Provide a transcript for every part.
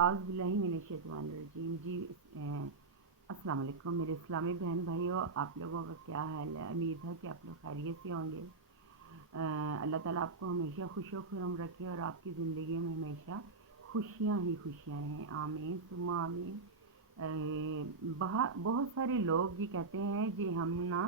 आउज़ु बिल्लाहि मिनश्शैतानिर्रजीम। जी अस्सलाम वालेकुम मेरे इस्लामी बहन भाइयों, आप लोगों का क्या हाल है? उम्मीद है कि आप लोग खैरियत से होंगे। अल्लाह ताला आपको हमेशा खुशो खुर्रम रखे और आपकी ज़िंदगी में हमेशा खुशियाँ ही खुशियाँ रहें। आमीन सुम्मा आमीन। बहुत सारे लोग ये कहते हैं कि हम ना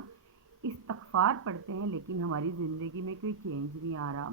इस्तग़फ़ार पढ़ते हैं लेकिन हमारी ज़िंदगी में कोई चेंज नहीं आ रहा।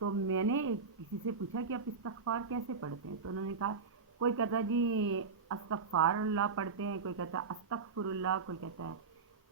तो मैंने किसी से पूछा कि आप इस्तग़फ़ार कैसे पढ़ते हैं? तो उन्होंने कहा, कोई कहता है जी अस्तग़फ़ारुल्लाह पढ़ते हैं, कोई कहता है अस्तग़फ़िरुल्लाह, कोई कहता है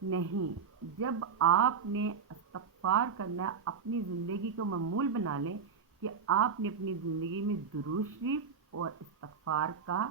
नहीं। जब आपने इस्तग़फ़ार करना है, अपनी ज़िंदगी को मामूल बना लें कि आपने अपनी ज़िंदगी में दुरूद शरीफ और इस्तग़फ़ार का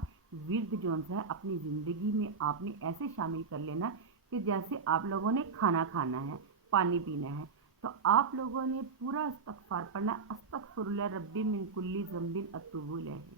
विर्द जोन सा है अपनी ज़िंदगी में आपने ऐसे शामिल कर लेना कि जैसे आप लोगों ने खाना खाना है, पानी पीना है, तो आप लोगों ने पूरा इस्तग़फ़ार पढ़ना, अस्तग़फ़िरुल्लाह रब्बी मिन कुल्ली ज़ंबिन अतूबु इलैहि।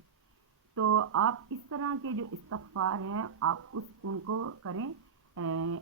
तो आप इस तरह के जो इस्तग़फ़ार हैं आप उनको करें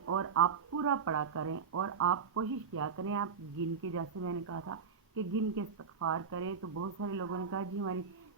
और आप पूरा पढ़ा करें और आप कोशिश किया करें, आप गिन के, जैसे मैंने कहा था कि गिन के इस्तग़फ़ार करें। तो बहुत सारे लोगों ने कहा जी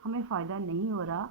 हमें फ़ायदा नहीं हो रहा।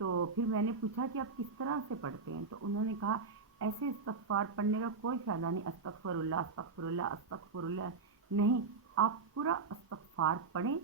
तो फिर मैंने पूछा कि आप किस तरह से पढ़ते हैं? तो उन्होंने कहा ऐसे इस्तग़फ़ार पढ़ने का कोई फ़ायदा नहीं, अस्तग़फ़िरुल्लाह अस्तग़फ़िरुल्लाह अस्तग़फ़िरुल्लाह नहीं, आप पूरा इस्तग़फ़ार पढ़ें।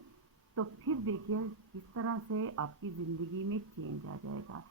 तो फिर देखिए किस तरह से आपकी ज़िंदगी में चेंज आ जाएगा।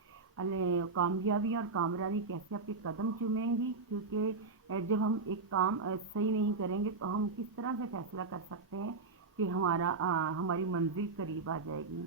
कामयाबी और कामरानी कैसे आपके कदम चूमेंगी, क्योंकि जब हम एक काम सही नहीं करेंगे तो हम किस तरह से फ़ैसला कर सकते हैं कि हमारी मंजिल करीब आ जाएगी।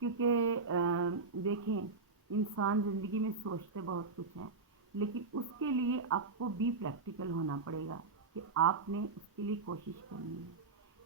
क्योंकि देखें, इंसान ज़िंदगी में सोचते बहुत कुछ हैं, लेकिन उसके लिए आपको भी प्रैक्टिकल होना पड़ेगा कि आपने उसके लिए कोशिश करनी है।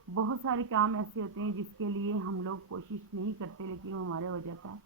बहुत सारे काम ऐसे होते हैं जिसके लिए हम लोग कोशिश नहीं करते लेकिन वो हमारे हो जाता है।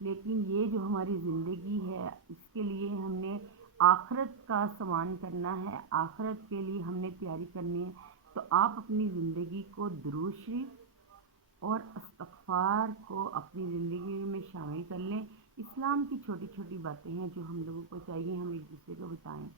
लेकिन ये जो हमारी ज़िंदगी है इसके लिए हमने आखिरत का सामान करना है, आखिरत के लिए हमने तैयारी करनी है। तो आप अपनी ज़िंदगी को दुरूद शरीफ और इस्तग़फ़ार को अपनी ज़िंदगी में शामिल कर लें। इस्लाम की छोटी छोटी बातें हैं जो हम लोगों को चाहिए हम एक दूसरे को बताएं।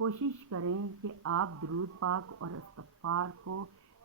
कोशिश करें कि आप दुरूद पाक और इस्तग़फ़ार को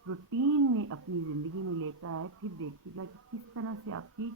रूटीन में अपनी ज़िंदगी में लेकर आए। फिर देखिएगा कि किस तरह से आपकी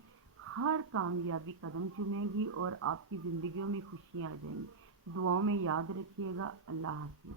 हर कामयाबी कदम चूमेगी और आपकी ज़िंदगियों में खुशियाँ आ जाएंगी। दुआओं में याद रखिएगा। अल्लाह हाफ़िज़।